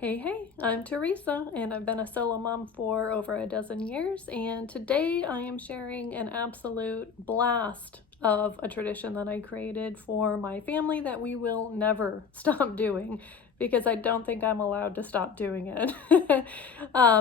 Hey, I'm Teresa, and I've been a solo mom for over a dozen years. And today I am sharing an absolute blast of a tradition that I created for my family that we will never stop doing because I don't think I'm allowed to stop doing it.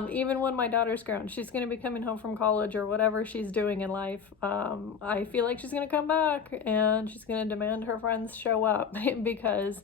Even when my daughter's grown, she's going to be coming home from college or whatever she's doing in life. I feel like she's going to come back and she's going to demand her friends show up because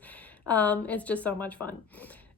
it's just so much fun.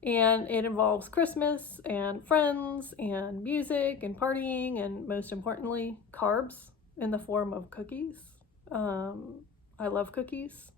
And it involves Christmas and friends and music and partying and most importantly, carbs in the form of cookies. I love cookies.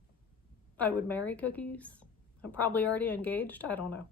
I would marry cookies. I'm probably already engaged. I don't know.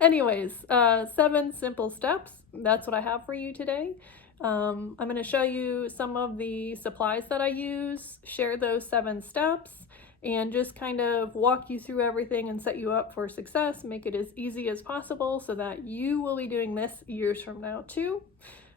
Anyways, 7 simple steps. That's what I have for you today. I'm going to show you some of the supplies that I use, share those 7 steps, and just kind of walk you through everything and set you up for success, make it as easy as possible so that you will be doing this years from now too,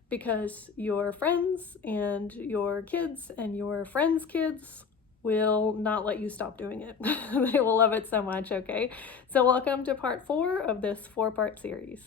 because your friends and your kids and your friends' kids will not let you stop doing it. They will love it so much, okay? So welcome to part 4 of this 4-part series.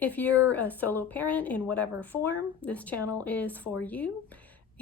If you're a solo parent in whatever form, this channel is for you.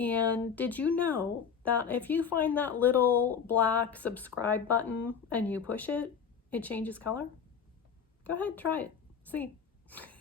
And did you know that if you find that little black subscribe button and you push it, it changes color? Go ahead, try it. See.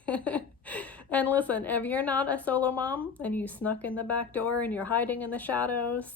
And listen, if you're not a solo mom and you snuck in the back door and you're hiding in the shadows,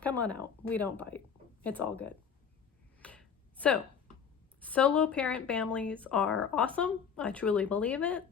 come on out. We don't bite. It's all good. So, solo parent families are awesome. I truly believe it.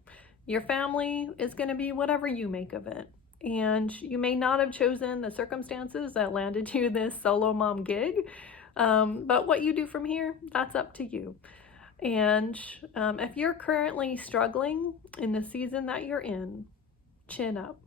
Your family is going to be whatever you make of it. And you may not have chosen the circumstances that landed you this solo mom gig, but what you do from here, that's up to you. And if you're currently struggling in the season that you're in, chin up.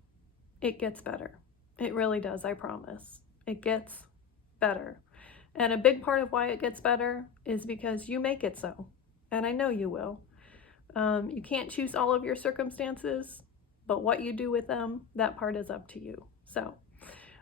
It gets better. It really does, I promise. It gets better. And a big part of why it gets better is because you make it so. And I know you will. You can't choose all of your circumstances, but what you do with them, that part is up to you. So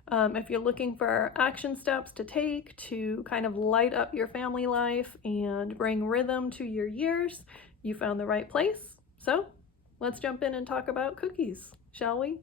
if you're looking for action steps to take to kind of light up your family life and bring rhythm to your years, you found the right place. So let's jump in and talk about cookies, shall we?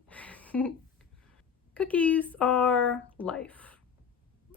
Cookies are life.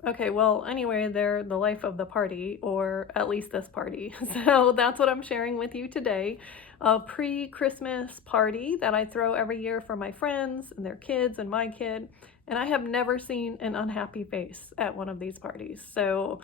Okay, well, anyway, they're the life of the party, or at least this party. So that's what I'm sharing with you today. A pre-Christmas party that I throw every year for my friends and their kids and my kid. And I have never seen an unhappy face at one of these parties. So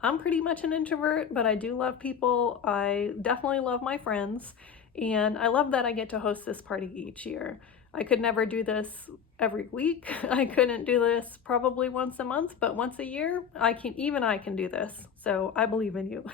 I'm pretty much an introvert, but I do love people. I definitely love my friends. And I love that I get to host this party each year. I could never do this every week. I couldn't do this probably once a month, but once a year, I can do this. So I believe in you.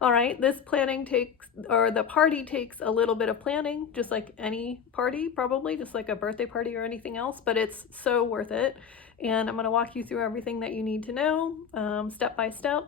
All right, this the party takes a little bit of planning, just like any party, probably, just like a birthday party or anything else, but it's so worth it. And I'm gonna walk you through everything that you need to know, step by step.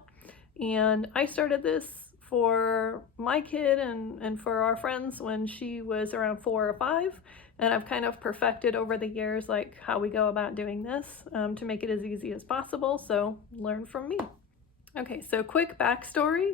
And I started this for my kid and for our friends when she was around 4 or 5. And I've kind of perfected over the years like how we go about doing this to make it as easy as possible. So learn from me. Okay, so quick backstory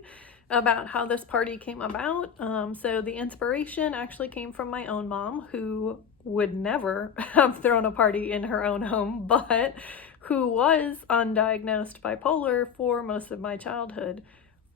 about how this party came about. So the inspiration actually came from my own mom, who would never have thrown a party in her own home, but who was undiagnosed bipolar for most of my childhood,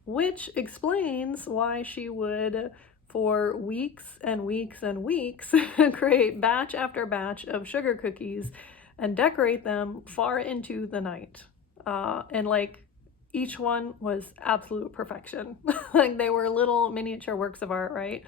which explains why she would, for weeks and weeks and weeks, create batch after batch of sugar cookies and decorate them far into the night. And like each one was absolute perfection. Like they were little miniature works of art, right?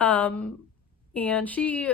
And she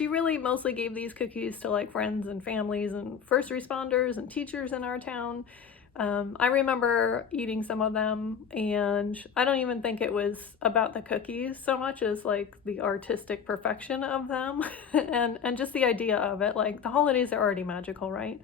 really mostly gave these cookies to like friends and families and first responders and teachers in our town. I remember eating some of them, and I don't even think it was about the cookies so much as like the artistic perfection of them and just the idea of it. Like the holidays are already magical, right?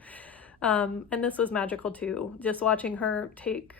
And this was magical too. Just watching her take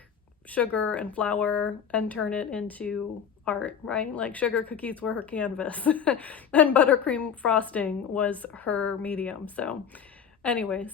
sugar and flour and turn it into art, right? Like sugar cookies were her canvas and buttercream frosting was her medium. So anyways,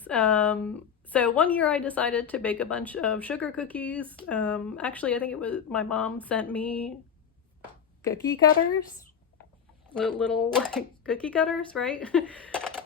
So one year I decided to bake a bunch of sugar cookies. Actually, I think it was my mom sent me cookie cutters, little like cookie cutters, right?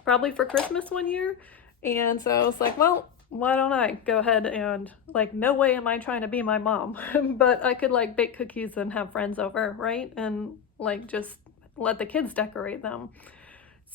Probably for Christmas one year. And so I was like, well, why don't I go ahead and, like, no way am I trying to be my mom, but I could like bake cookies and have friends over, right? And like just let the kids decorate them.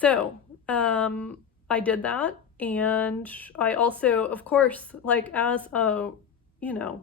So I did that. And I also, of course, like as a,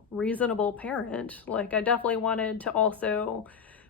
reasonable parent, like I definitely wanted to also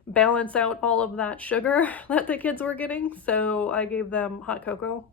balance out all of that sugar that the kids were getting. So I gave them hot cocoa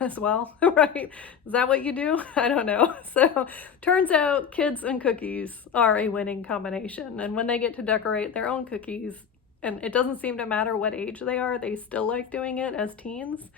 as well, right? Is that what you do? I don't know. So turns out kids and cookies are a winning combination. And when they get to decorate their own cookies, and it doesn't seem to matter what age they are, they still like doing it as teens.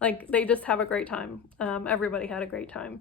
Like they just have a great time. Everybody had a great time.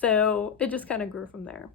So it just kind of grew from there.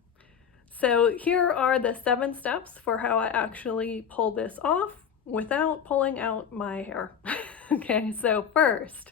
So here are the 7 steps for how I actually pull this off without pulling out my hair. Okay, so first,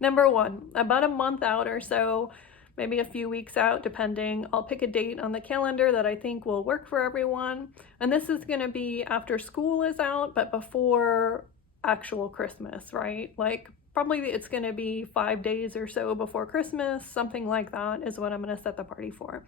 number 1, about a month out or so, maybe a few weeks out, depending, I'll pick a date on the calendar that I think will work for everyone. And this is going to be after school is out, but before actual Christmas, right? Like probably it's going to be 5 days or so before Christmas, something like that is what I'm going to set the party for.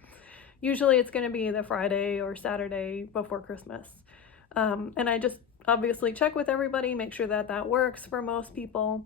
Usually it's going to be the Friday or Saturday before Christmas. And I just obviously check with everybody, make sure that that works for most people.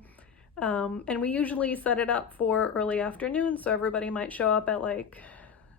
And we usually set it up for early afternoon, so everybody might show up at like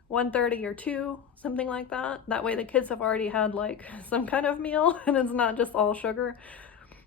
1:30 or 2, something like that. That way the kids have already had like some kind of meal and it's not just all sugar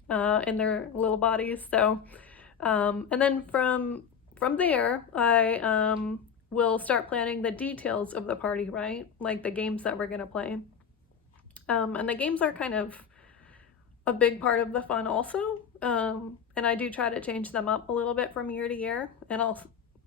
in their little bodies. So and then from there, I will start planning the details of the party, right? Like the games that we're gonna play. And the games are kind of a big part of the fun also. And I do try to change them up a little bit from year to year. And I'll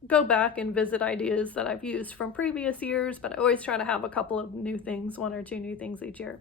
go back and visit ideas that I've used from previous years, but I always try to have a couple of new things, 1 or 2 new things each year.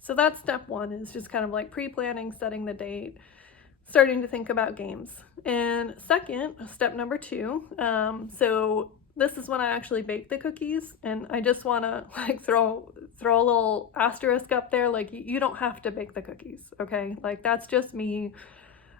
So that's step 1, is just kind of like pre-planning, setting the date, starting to think about games. And second, step number 2, so this is when I actually bake the cookies, and I just want to like throw a little asterisk up there, like you don't have to bake the cookies, okay? Like that's just me.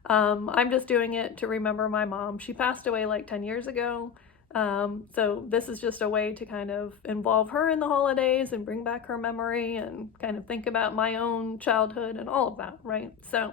I'm just doing it to remember my mom. She passed away like 10 years ago. So this is just a way to kind of involve her in the holidays and bring back her memory and kind of think about my own childhood and all of that, right? So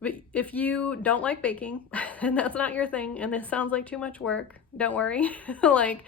but if you don't like baking and that's not your thing and this sounds like too much work, don't worry. Like,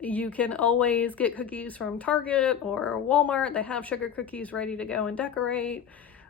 you can always get cookies from Target or Walmart. They have sugar cookies ready to go and decorate.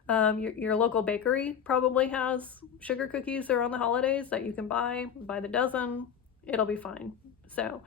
Your local bakery probably has sugar cookies around the holidays that you can buy by the dozen. It'll be fine. So,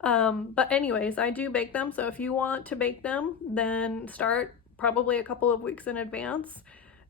but anyways, I do bake them. So if you want to bake them, then start probably a couple of weeks in advance.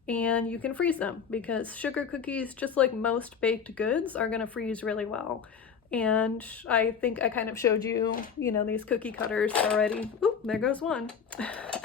And you can freeze them, because sugar cookies, just like most baked goods, are going to freeze really well. And I think I kind of showed you, these cookie cutters already. Oop, there goes one.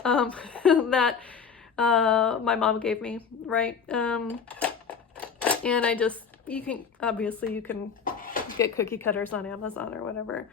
That my mom gave me, right? And you can get cookie cutters on Amazon or whatever.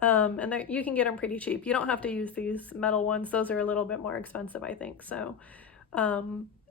And you can get them pretty cheap. You don't have to use these metal ones. Those are a little bit more expensive, I think. So,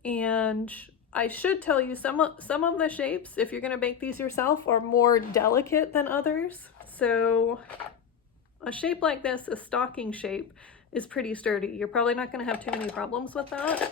and I should tell you some of the shapes, if you're going to bake these yourself, are more delicate than others. So a shape like this, a stocking shape, is pretty sturdy. You're probably not going to have too many problems with that.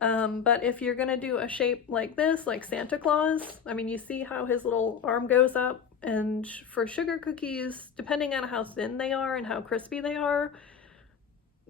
But if you're going to do a shape like this, like Santa Claus, I mean, you see how his little arm goes up? And for sugar cookies, depending on how thin they are and how crispy they are,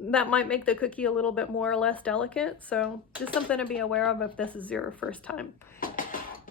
that might make the cookie a little bit more or less delicate. So just something to be aware of if this is your first time.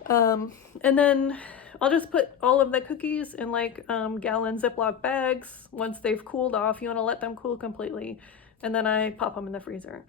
And then I'll just put all of the cookies in like gallon Ziploc bags. Once they've cooled off, you want to let them cool completely. And then I pop them in the freezer.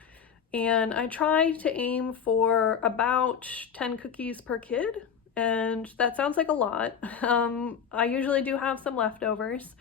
And I try to aim for about 10 cookies per kid. And that sounds like a lot. I usually do have some leftovers,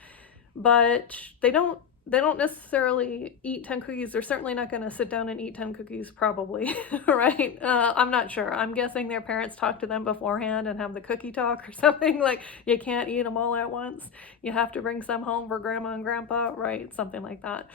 but they don't they don't necessarily eat 10 cookies. They're certainly not going to sit down and eat 10 cookies, probably, right? I'm not sure. I'm guessing their parents talk to them beforehand and have the cookie talk or something, like you can't eat them all at once. You have to bring some home for grandma and grandpa, right? Something like that.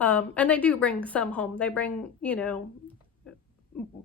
And they do bring some home. They bring, you know,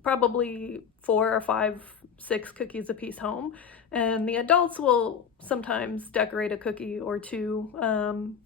probably 4 or 5, 6 cookies a piece home. And the adults will sometimes decorate a cookie or two,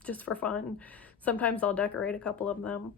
just for fun. Sometimes I'll decorate a couple of them.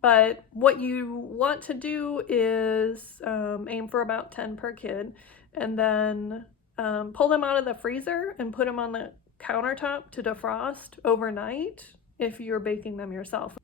But what you want to do is aim for about 10 per kid, and then pull them out of the freezer and put them on the countertop to defrost overnight if you're baking them yourself.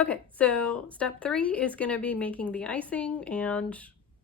Okay, so step 3 is going to be making the icing, and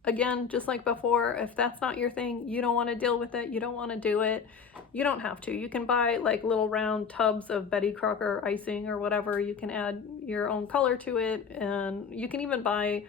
again, just like before, if that's not your thing, you don't want to deal with it, you don't want to do it, you don't have to. You can buy like little round tubs of Betty Crocker icing or whatever. You can add your own color to it, and you can even buy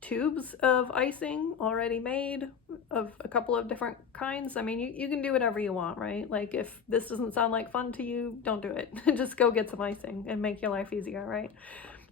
tubes of icing already made of a couple of different kinds. I mean, you can do whatever you want, right? Like if this doesn't sound like fun to you, don't do it. Just go get some icing and make your life easier, right?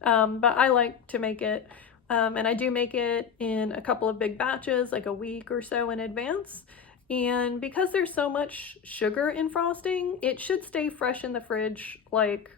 But I like to make it, and I do make it in a couple of big batches, like a week or so in advance. And because there's so much sugar in frosting, it should stay fresh in the fridge like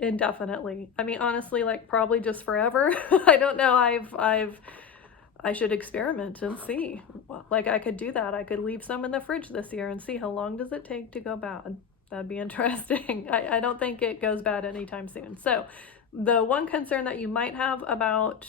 indefinitely. I mean, honestly, like probably just forever. I don't know. I should experiment and see. Like I could do that. I could leave some in the fridge this year and see how long does it take to go bad. That'd be interesting. I don't think it goes bad anytime soon. So the one concern that you might have about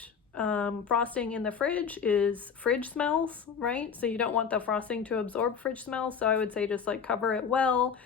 frosting in the fridge is fridge smells, right? So you don't want the frosting to absorb fridge smells. So I would say just like cover it well,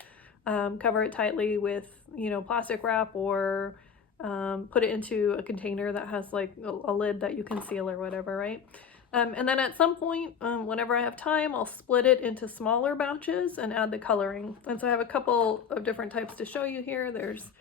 cover it tightly with, you know, plastic wrap, or put it into a container that has like a lid that you can seal or whatever, right? And then at some point, whenever I have time, I'll split it into smaller batches and add the coloring. And so I have a couple of different types to show you here. There's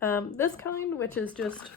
this kind, which is just,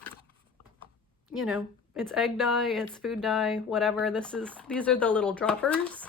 you know, it's egg dye, it's food dye, whatever. These are the little droppers.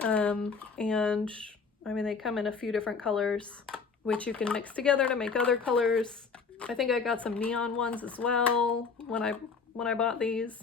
And I mean, they come in a few different colors, which you can mix together to make other colors. I think I got some neon ones as well when I bought these.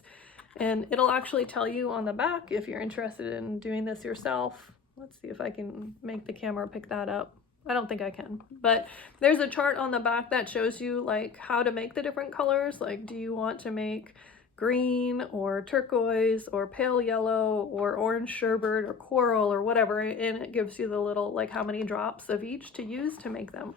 And it'll actually tell you on the back if you're interested in doing this yourself. Let's see if I can make the camera pick that up. I don't think I can, but there's a chart on the back that shows you like how to make the different colors. Like, do you want to make green or turquoise or pale yellow or orange sherbet or coral or whatever, and it gives you the little like how many drops of each to use to make them.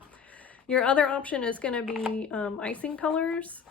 Your other option is going to be icing colors,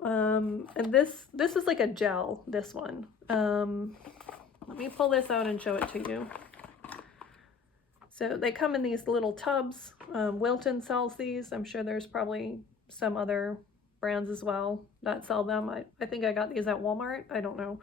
and this is like a gel, this one. Let me pull this out and show it to you. So they come in these little tubs. Wilton sells these. I'm sure there's probably some other brands as well that sell them. I think I got these at Walmart. I don't know.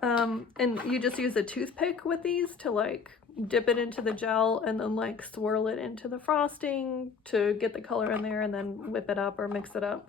And you just use a toothpick with these to like dip it into the gel and then like swirl it into the frosting to get the color in there, and then whip it up or mix it up.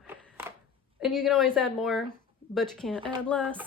And you can always add more, but you can't add less.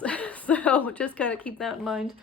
So just kind of keep that in mind.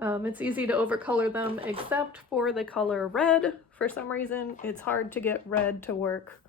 It's easy to overcolor them, except for the color red. For some reason, it's hard to get red to work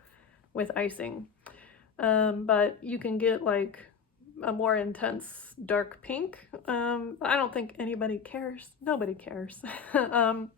with icing. But you can get like a more intense dark pink. I don't think anybody cares. Nobody cares. And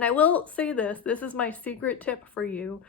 I will say this is my secret tip for you.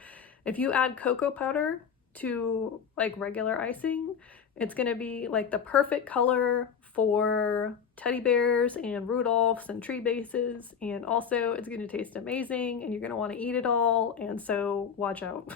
If you add cocoa powder to like regular icing, it's going to be like the perfect color for teddy bears and Rudolphs and tree bases, and also it's going to taste amazing and you're going to want to eat it all, and so watch out.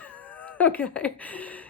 Okay,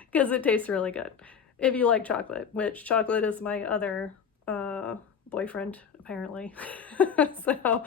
because it tastes really good if you like chocolate, which chocolate is my other boyfriend apparently. So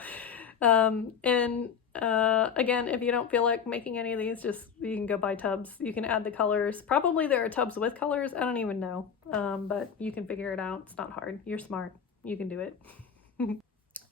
again, if you don't feel like making any of these, just you can go buy tubs. You can add the colors. Probably there are tubs with colors. I don't even know, but you can figure it out. It's not hard. You're smart. You can do it.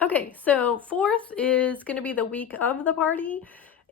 Okay, so 4th is going to be the week of the party,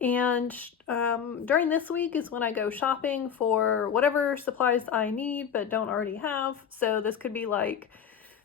and during this week is when I go shopping for whatever supplies I need but don't already have. So this could be like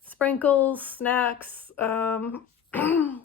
sprinkles, snacks,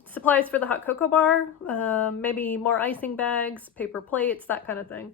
supplies for the hot cocoa bar, maybe more icing bags, paper plates, that kind of thing.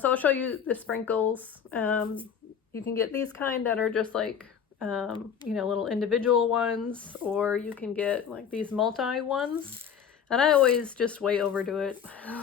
So I'll show you the sprinkles. You can get these kind that are just like, you know, little individual ones, or you can get like these multi ones. And I always just way overdo it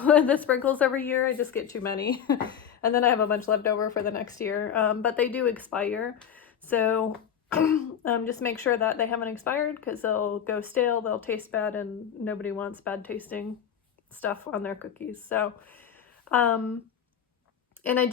with the sprinkles every year. I just get too many. And then I have a bunch left over for the next year. But they do expire. So just make sure that they haven't expired, because they'll go stale, they'll taste bad, and nobody wants bad tasting stuff on their cookies. So, and I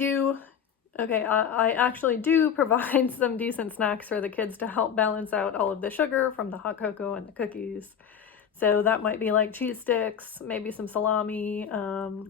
actually do provide some decent snacks for the kids to help balance out all of the sugar from the hot cocoa and the cookies. So that might be like cheese sticks, maybe some salami,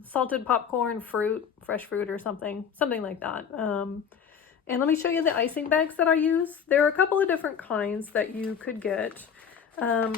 salted popcorn, fruit, fresh fruit or something like that. And let me show you the icing bags that I use. There are a couple of different kinds that you could get. So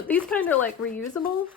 these kind are like reusable.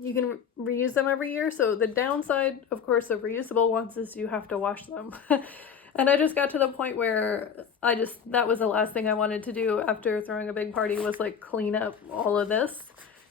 You can reuse them every year. So the downside, of course, of reusable ones is you have to wash them. And I just got to the point where that was the last thing I wanted to do after throwing a big party, was like clean up all of this.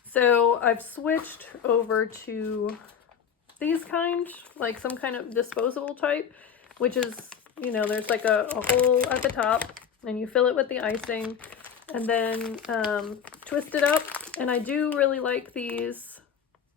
So I've switched over to these kind, like some kind of disposable type, which is, you know, there's like a hole at the top and you fill it with the icing and then twist it up. And I do really like these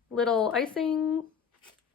little icing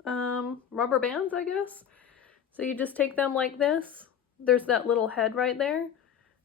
rubber bands, I guess. So you just take them like this. There's that little head right there,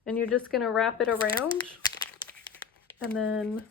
and you're just gonna wrap it around and then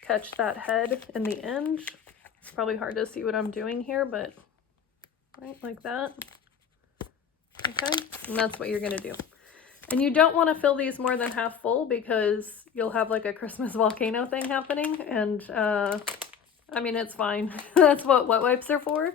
catch that head in the end. It's probably hard to see what I'm doing here, but right like that. Okay, and that's what you're gonna do. And you don't want to fill these more than half full, because you'll have like a Christmas volcano thing happening, and I mean, it's fine. That's what wet wipes are for.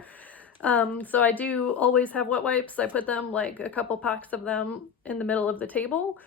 So I do always have wet wipes. I put them, like a couple packs of them, in the middle of the table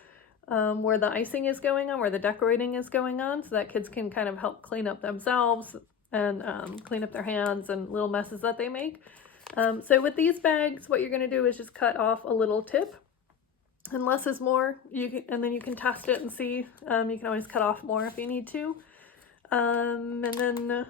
where the icing is going on, where the decorating is going on, so that kids can kind of help clean up themselves and clean up their hands and little messes that they make. So with these bags, what you're going to do is just cut off a little tip, and less is more. And then you can test it and see. You can always cut off more if you need to. And then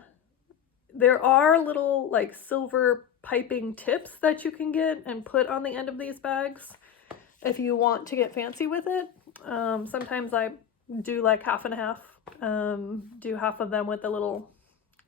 there are little like silver piping tips that you can get and put on the end of these bags if you want to get fancy with it. Sometimes I do like half and half, do half of them with the little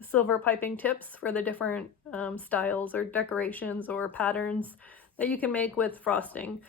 silver piping tips for the different styles or decorations or patterns that you can make with frosting.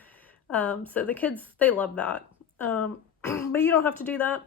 So the kids, they love that. But you don't have to do that.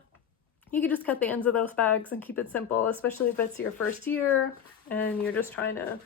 You can just cut the ends of those bags and keep it simple, especially if it's your first year and you're just trying to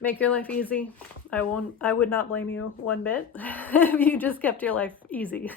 make your life easy. I would not blame you one bit if you just kept your life easy.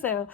So,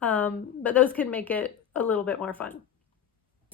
but those can make it a little bit more fun.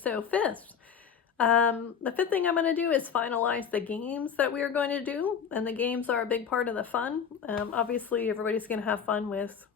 So the fifth thing I'm going to do is finalize the games that we are going to do. And the games are a big part of the fun. Obviously, everybody's going to have fun with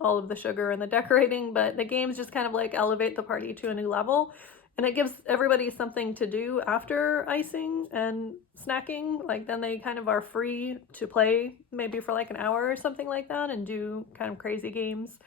all of the sugar and the decorating, but the games just kind of like elevate the party to a new level. And it gives everybody something to do after icing and snacking. Like then they kind of are free to play maybe for like an hour or something like that and do kind of crazy games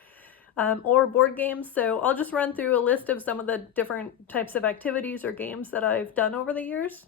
or board games. So I'll just run through a list of some of the different types of activities or games that I've done over the years.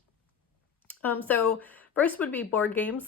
So first would be board games.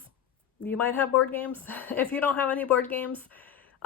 You might have board games. If you don't have any board games,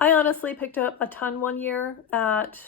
I honestly picked up a ton one year at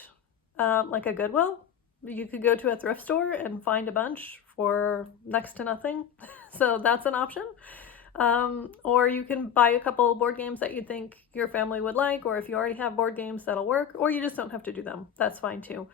like a Goodwill. You could go to a thrift store and find a bunch for next to nothing. So that's an option. Or you can buy a couple board games that you think your family would like, or if you already have board games, that'll work, or you just don't have to do them. That's fine too.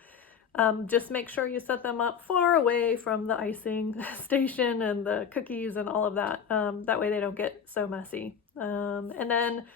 Just make sure you set them up far away from the icing station and the cookies and all of that. That way they don't get so messy. And then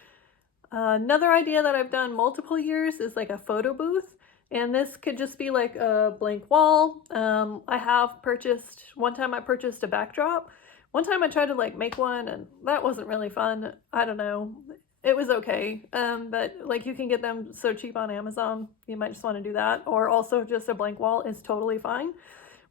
another idea that I've done multiple years is like a photo booth. And this could just be like a blank wall. One time I purchased a backdrop. One time I tried to like make one and that wasn't really fun. I don't know. It was okay. But like you can get them so cheap on Amazon. You might just want to do that. Or also just a blank wall is totally fine.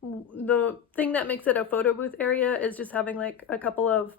The thing that makes it a photo booth area is just having like a couple of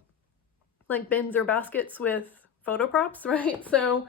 like bins or baskets with photo props, right? So,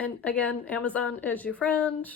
and again, Amazon is your friend,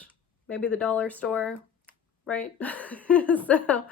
maybe the dollar store, right? So,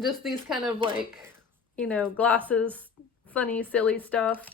Just these kind of like, glasses, funny, silly stuff.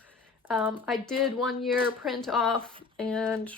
I did one year print off, and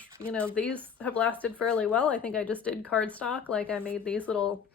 these have lasted fairly well. I think I just did cardstock. Like, I made these little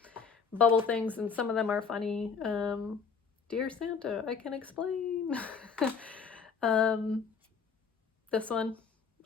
bubble things, and some of them are funny. Dear Santa, I can explain. This one,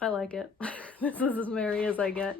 I like it. This is as merry as I get.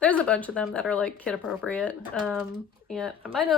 There's a bunch of them that are like kid appropriate. And I might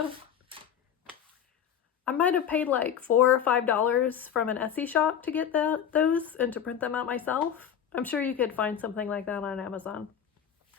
have paid like $4 or $5 from an Etsy shop to get those and to print them out myself. I'm sure you could find something like that on Amazon.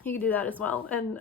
You can do that as well. And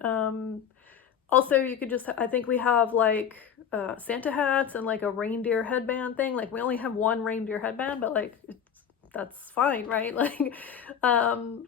also you could just, I think we have like Santa hats and like a reindeer headband thing. Like, we only have one reindeer headband, but like that's fine, right? Like,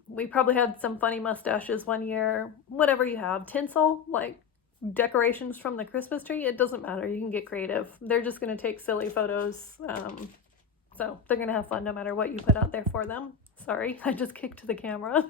we probably had some funny mustaches one year. Whatever you have, tinsel, like decorations from the Christmas tree, it doesn't matter. You can get creative. They're just going to take silly photos. So they're going to have fun no matter what you put out there for them. Sorry, I just kicked the camera.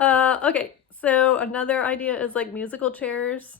Okay, so another idea is like musical chairs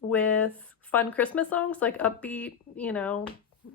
with fun Christmas songs, like upbeat,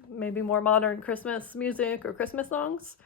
maybe more modern Christmas music or Christmas songs.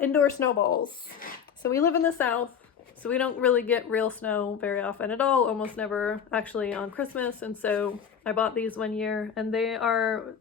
Indoor snowballs. So we live in the South, so we don't really get real snow very often at all, almost never actually on Christmas. And so I bought these one year, and they are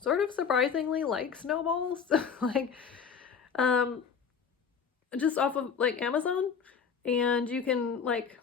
sort of surprisingly like snowballs. Like, just off of like Amazon, and you can like,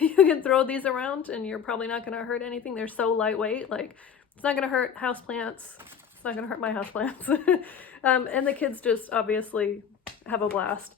you can throw these around and you're probably not going to hurt anything. They're so lightweight. Like, it's not going to hurt houseplants. It's not going to hurt my houseplants. And the kids just obviously have a blast.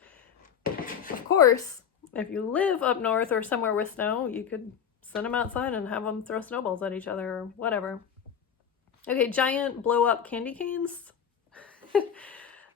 Of course, if you live up north or somewhere with snow, you could send them outside and have them throw snowballs at each other or whatever. Okay, giant blow up candy canes.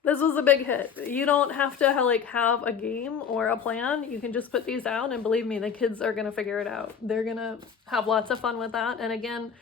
This was a big hit. You don't have to have a game or a plan. You can just put these out, and believe me, the kids are going to figure it out. They're going to have lots of fun with that. And again,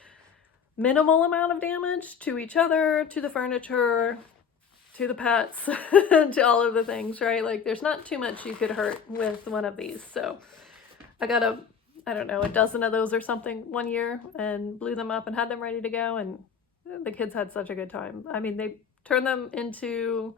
minimal amount of damage to each other, to the furniture, to the pets, to all of the things, right? Like, there's not too much you could hurt with one of these. So I got a dozen of those or something one year, and blew them up and had them ready to go. And the kids had such a good time. I mean, they turn them into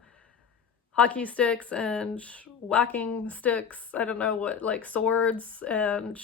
hockey sticks and whacking sticks. I don't know what, like swords, and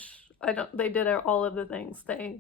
they did all of the things. They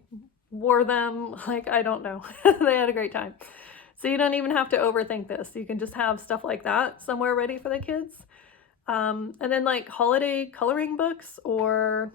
wore them, like, I don't know. They had a great time. So you don't even have to overthink this. You can just have stuff like that somewhere ready for the kids. And then like holiday coloring books or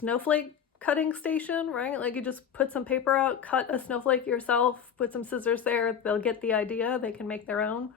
snowflake cutting station, right? Like, you just put some paper out, cut a snowflake yourself, put some scissors there, they'll get the idea, they can make their own.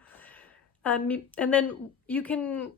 And then you can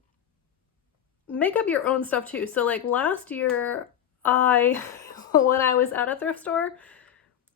make up your own stuff too. So like last year, when I was at a thrift store,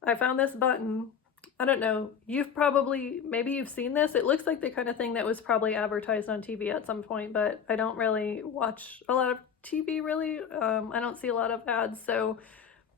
I found this button. I don't know, maybe you've seen this. It looks like the kind of thing that was probably advertised on TV at some point, but I don't really watch a lot of TV really. I don't see a lot of ads. So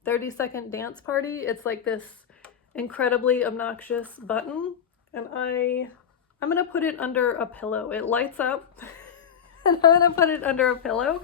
30-second dance party. It's like this incredibly obnoxious button, and I'm gonna put it under a pillow. It lights up, and I'm gonna put it under a pillow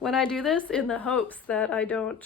when I do this, in the hopes that I don't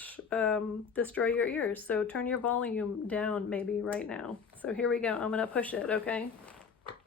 destroy your ears. So turn your volume down maybe right now. So here we go. I'm gonna push it, okay?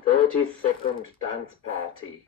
30-second dance party.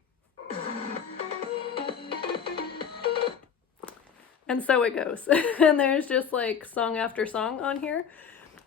And so it goes. And there's just like song after song on here.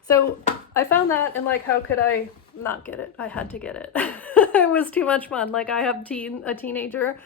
So I found that, and like, how could I not get it? I had to get it. It was too much fun. Like, I have a teenager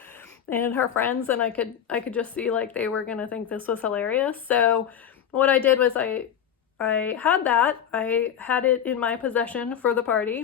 and her friends, and I could just see like they were gonna think this was hilarious. So what I did was I had it in my possession for the party,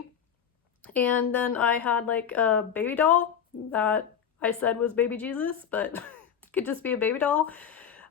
and then I had like a baby doll that I said was baby Jesus, but it could just be a baby doll,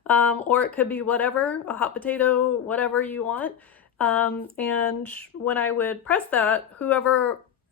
or it could be whatever, a hot potato, whatever you want. And when I would press that,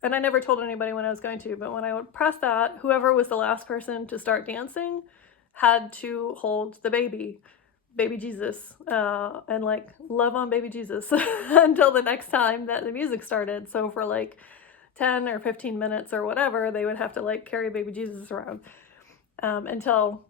and I never told anybody when I was going to, but when I would press that, whoever was the last person to start dancing had to hold the baby Jesus, and like love on baby Jesus until the next time that the music started. So for like 10 or 15 minutes or whatever, they would have to like carry baby Jesus around, until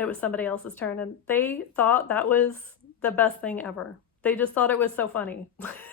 it was somebody else's turn, and they thought that was the best thing ever. They just thought it was so funny.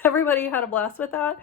Everybody had a blast with that.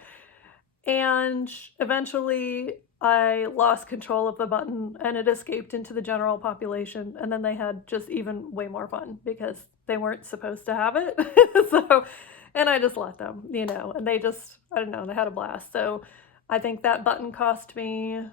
And eventually I lost control of the button and it escaped into the general population. And then they had just even way more fun because they weren't supposed to have it. So, and I just let them, and they just, I don't know, they had a blast. So I think that button cost me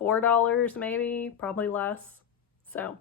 $4 maybe, probably less. So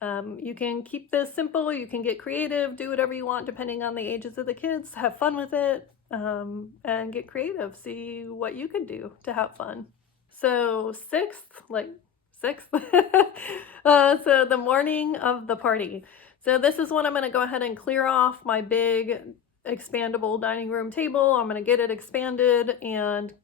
you can keep this simple, you can get creative, do whatever you want depending on the ages of the kids, have fun with it, and get creative, see what you can do to have fun. So sixth, so the morning of the party. So this is when I'm going to go ahead and clear off my big expandable dining room table. I'm going to get it expanded and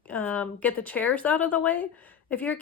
get the chairs out of the way. If you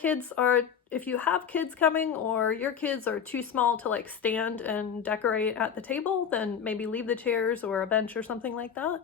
have kids coming or your kids are too small to like stand and decorate at the table, then maybe leave the chairs or a bench or something like that.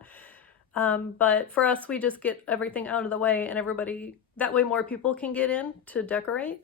But for us, we just get everything out of the way and that way more people can get in to decorate.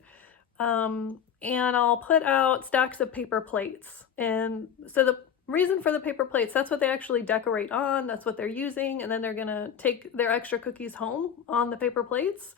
And I'll put out stacks of paper plates. And so the reason for the paper plates, that's what they actually decorate on, that's what they're using, and then they're gonna take their extra cookies home on the paper plates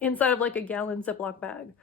inside of like a gallon Ziploc bag.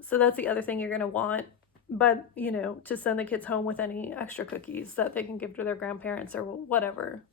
So that's the other thing you're gonna want, but to send the kids home with any extra cookies that they can give to their grandparents or whatever.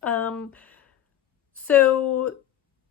So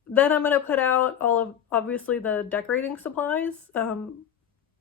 then I'm gonna put out all of obviously the decorating supplies,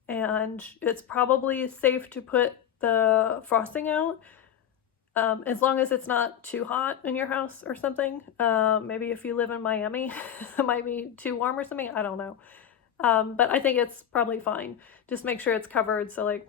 and it's probably safe to put the frosting out, as long as it's not too hot in your house or something. Maybe if you live in Miami, it might be too warm or something, I don't know. But I think it's probably fine. Just make sure it's covered so I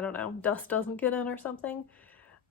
don't know, dust doesn't get in or something.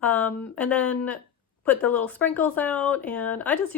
And then put the little sprinkles out, and I just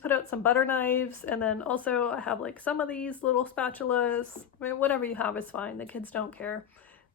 put out some butter knives, and then also I have like some of these little spatulas. I mean, whatever you have is fine. The kids don't care.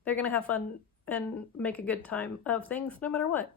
They're gonna have fun and make a good time of things no matter what.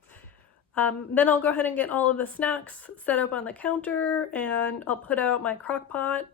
Then I'll go ahead and get all of the snacks set up on the counter, and I'll put out my crock pot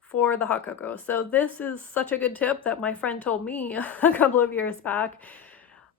for the hot cocoa. So this is such a good tip that my friend told me a couple of years back.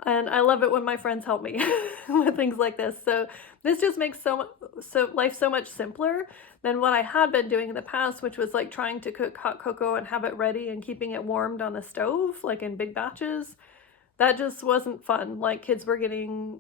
And I love it when my friends help me with things like this. So this just makes life so much simpler than what I had been doing in the past, which was like trying to cook hot cocoa and have it ready and keeping it warmed on the stove, like in big batches. That just wasn't fun. Like kids were getting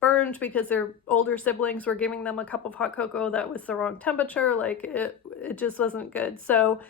burned because their older siblings were giving them a cup of hot cocoa that was the wrong temperature. Like it just wasn't good. So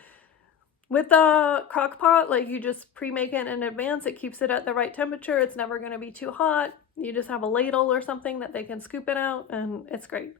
with the crock pot, like you just pre-make it in advance. It keeps it at the right temperature. It's never going to be too hot. You just have a ladle or something that they can scoop it out, and it's great.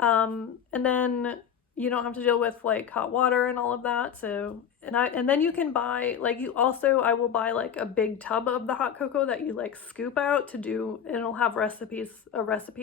And then you don't have to deal with like hot water and all of that. So, and then you can buy, like I will buy like a big tub of the hot cocoa that you like scoop out to do, and it'll have a recipe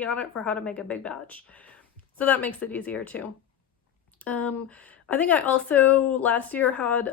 on it for how to make a big batch. So that makes it easier too. I think I also last year had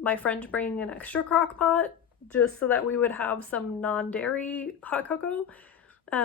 my friend bring an extra crock pot just so that we would have some non-dairy hot cocoa.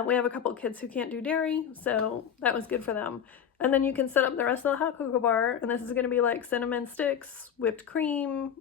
We have a couple kids who can't do dairy, so that was good for them. And then you can set up the rest of the hot cocoa bar, and this is going to be like cinnamon sticks, whipped cream,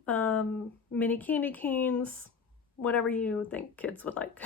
mini candy canes, whatever you think kids would like.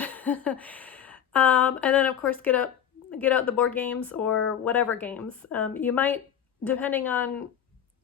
And then of course get out the board games or whatever games. You might, depending on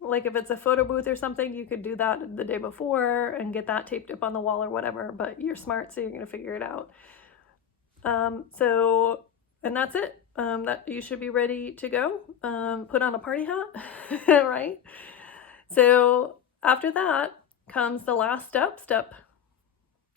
like if it's a photo booth or something, you could do that the day before and get that taped up on the wall or whatever, but you're smart, so you're going to figure it out. And that's it. That you should be ready to go. Put on a party hat, right? So after that comes the last step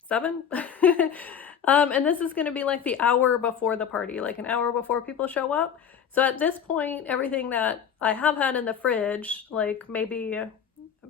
7. And this is going to be like the hour before the party, like an hour before people show up. So at this point, everything that I have had in the fridge, like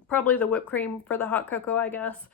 probably the whipped cream for the hot cocoa, I guess,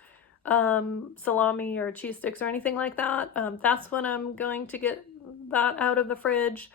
salami or cheese sticks or anything like that, that's when I'm going to get that out of the fridge,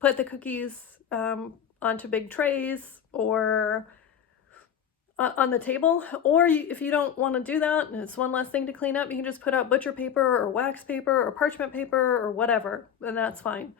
put the cookies onto big trays or on the table. Or if you don't want to do that and it's one less thing to clean up, you can just put out butcher paper or wax paper or parchment paper or whatever, and that's fine.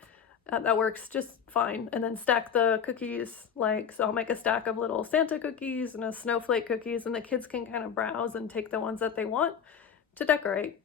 That works just fine. And then stack the cookies, so I'll make a stack of little Santa cookies and a snowflake cookies, and the kids can kind of browse and take the ones that they want to decorate.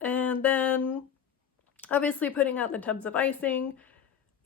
And then obviously putting out the tubs of icing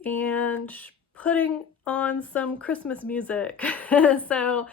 and putting on some Christmas music. So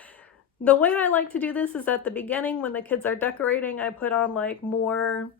the way I like to do this is at the beginning when the kids are decorating, I put on like more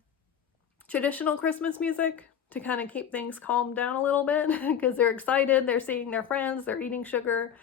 traditional Christmas music to kind of keep things calmed down a little bit because they're excited, they're seeing their friends, they're eating sugar,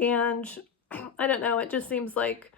and I don't know, it just seems like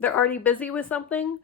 they're already busy with something.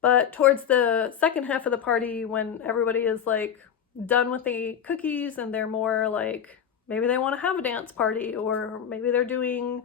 But towards the second half of the party, when everybody is like done with the cookies and they're more like, maybe they want to have a dance party, or maybe they're doing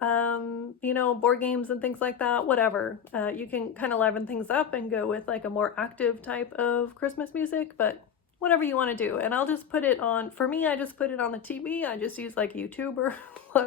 board games and things like that, whatever. You can kind of liven things up and go with like a more active type of Christmas music, but whatever you want to do. And I'll just put it on, for me, I just put it on the TV. I just use like YouTube or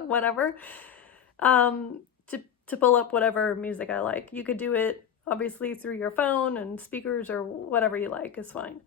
whatever to pull up whatever music I like. You could do it obviously through your phone and speakers or whatever you like is fine.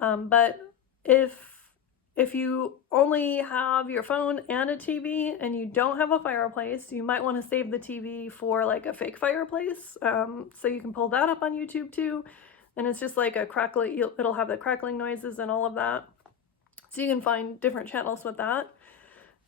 But if you only have your phone and a TV and you don't have a fireplace, you might want to save the TV for like a fake fireplace. So you can pull that up on YouTube too. And it's just like a crackling, it'll have the crackling noises and all of that. So you can find different channels with that.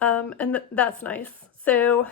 And that's nice. So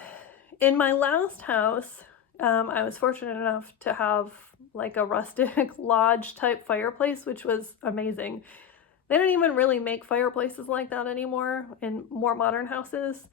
in my last house, I was fortunate enough to have like a rustic lodge type fireplace, which was amazing. They don't even really make fireplaces like that anymore in more modern houses.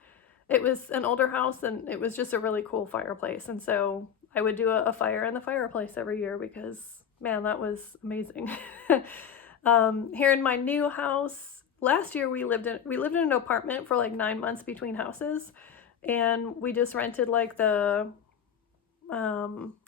It was an older house and it was just a really cool fireplace. And so I would do a fire in the fireplace every year because, man, that was amazing. Here in my new house, last year we lived in an apartment for like 9 months between houses, and we just rented like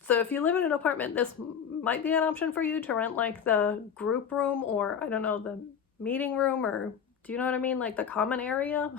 so if you live in an apartment, this might be an option for you to rent like the group room, or I don't know, the meeting room, or do you know what I mean? Like the common area,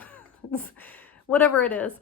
whatever it is.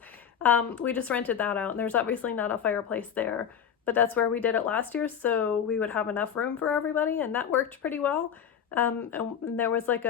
We just rented that out, and there's obviously not a fireplace there, but that's where we did it last year. So we would have enough room for everybody, and that worked pretty well. And there was like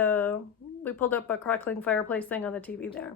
we pulled up a crackling fireplace thing on the TV there.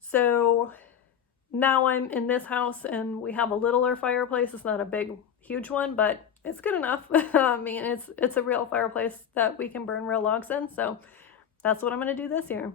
So now I'm in this house and we have a littler fireplace. It's not a big, huge one, but it's good enough. I mean, it's a real fireplace that we can burn real logs in. So that's what I'm going to do this year.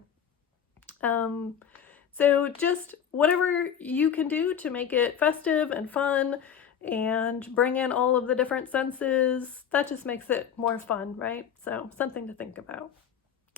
So just whatever you can do to make it festive and fun and bring in all of the different senses, that just makes it more fun, right? So something to think about.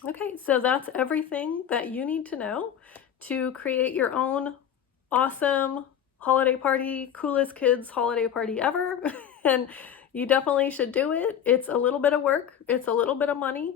Okay, so that's everything that you need to know to create your own awesome holiday party, coolest kids holiday party ever. And you definitely should do it. It's a little bit of work. It's a little bit of money.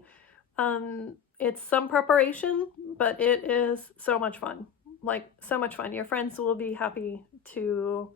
It's some preparation, but it is so much fun. Like, so much fun. Your friends will be happy to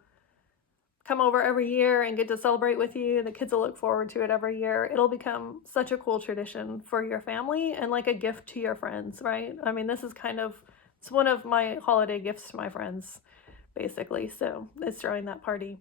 come over every year and get to celebrate with you. The kids will look forward to it every year. It'll become such a cool tradition for your family and like a gift to your friends, right? I mean, this is it's one of my holiday gifts to my friends, basically. So it's throwing that party.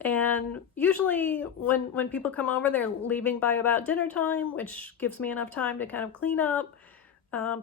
And usually when people come over, they're leaving by about dinner time, which gives me enough time to kind of clean up,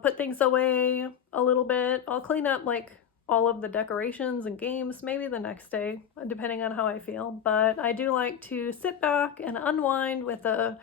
put things away a little bit. I'll clean up like all of the decorations and games maybe the next day, depending on how I feel. But I do like to sit back and unwind with a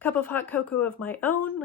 cup of hot cocoa of my own,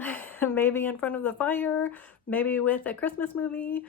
maybe in front of the fire, maybe with a Christmas movie,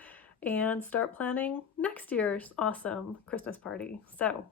and start planning next year's awesome Christmas party. So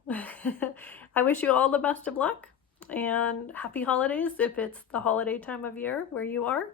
I wish you all the best of luck and happy holidays if it's the holiday time of year where you are.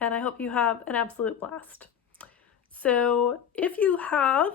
And I hope you have an absolute blast. So if you have,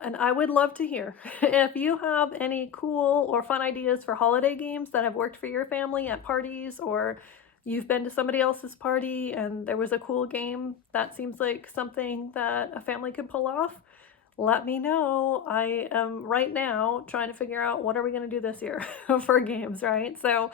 and I would love to hear, if you have any cool or fun ideas for holiday games that have worked for your family at parties, or you've been to somebody else's party and there was a cool game that seems like something that a family could pull off, let me know. I am right now trying to figure out what are we going to do this year for games, right? So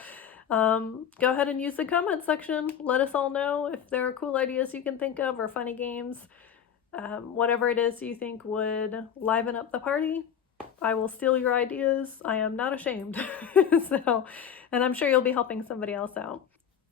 go ahead and use the comment section. Let us all know if there are cool ideas you can think of or funny games. Whatever it is you think would liven up the party, I will steal your ideas. I am not ashamed. And I'm sure you'll be helping somebody else out.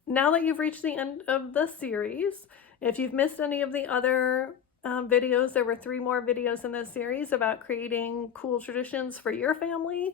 Now that you've reached the end of the series, if you've missed any of the other videos, there were 3 more videos in this series about creating cool traditions for your family.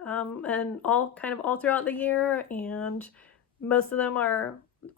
and all throughout the year, and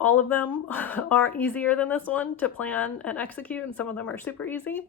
all of them are easier than this one to plan and execute, and some of them are super easy.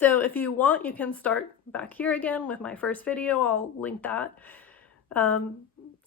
So if you want, you can start back here again with my first video. I'll link that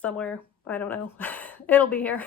somewhere. I don't know. It'll be here.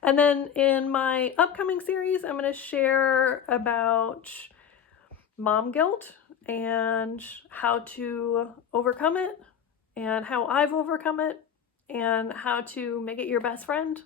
And then in my upcoming series, I'm going to share about mom guilt and how to overcome it, and how I've overcome it, and how to make it your best friend.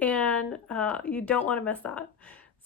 And you don't want to miss that.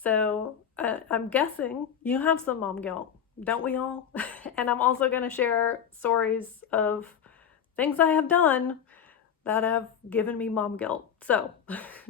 So I'm guessing you have some mom guilt, don't we all? And I'm also going to share stories of things I have done that have given me mom guilt. So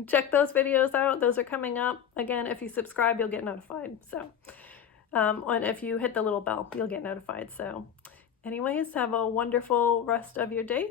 check those videos out. Those are coming up. Again, if you subscribe, you'll get notified. So, and if you hit the little bell, you'll get notified. So anyways, have a wonderful rest of your day,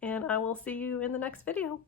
and I will see you in the next video.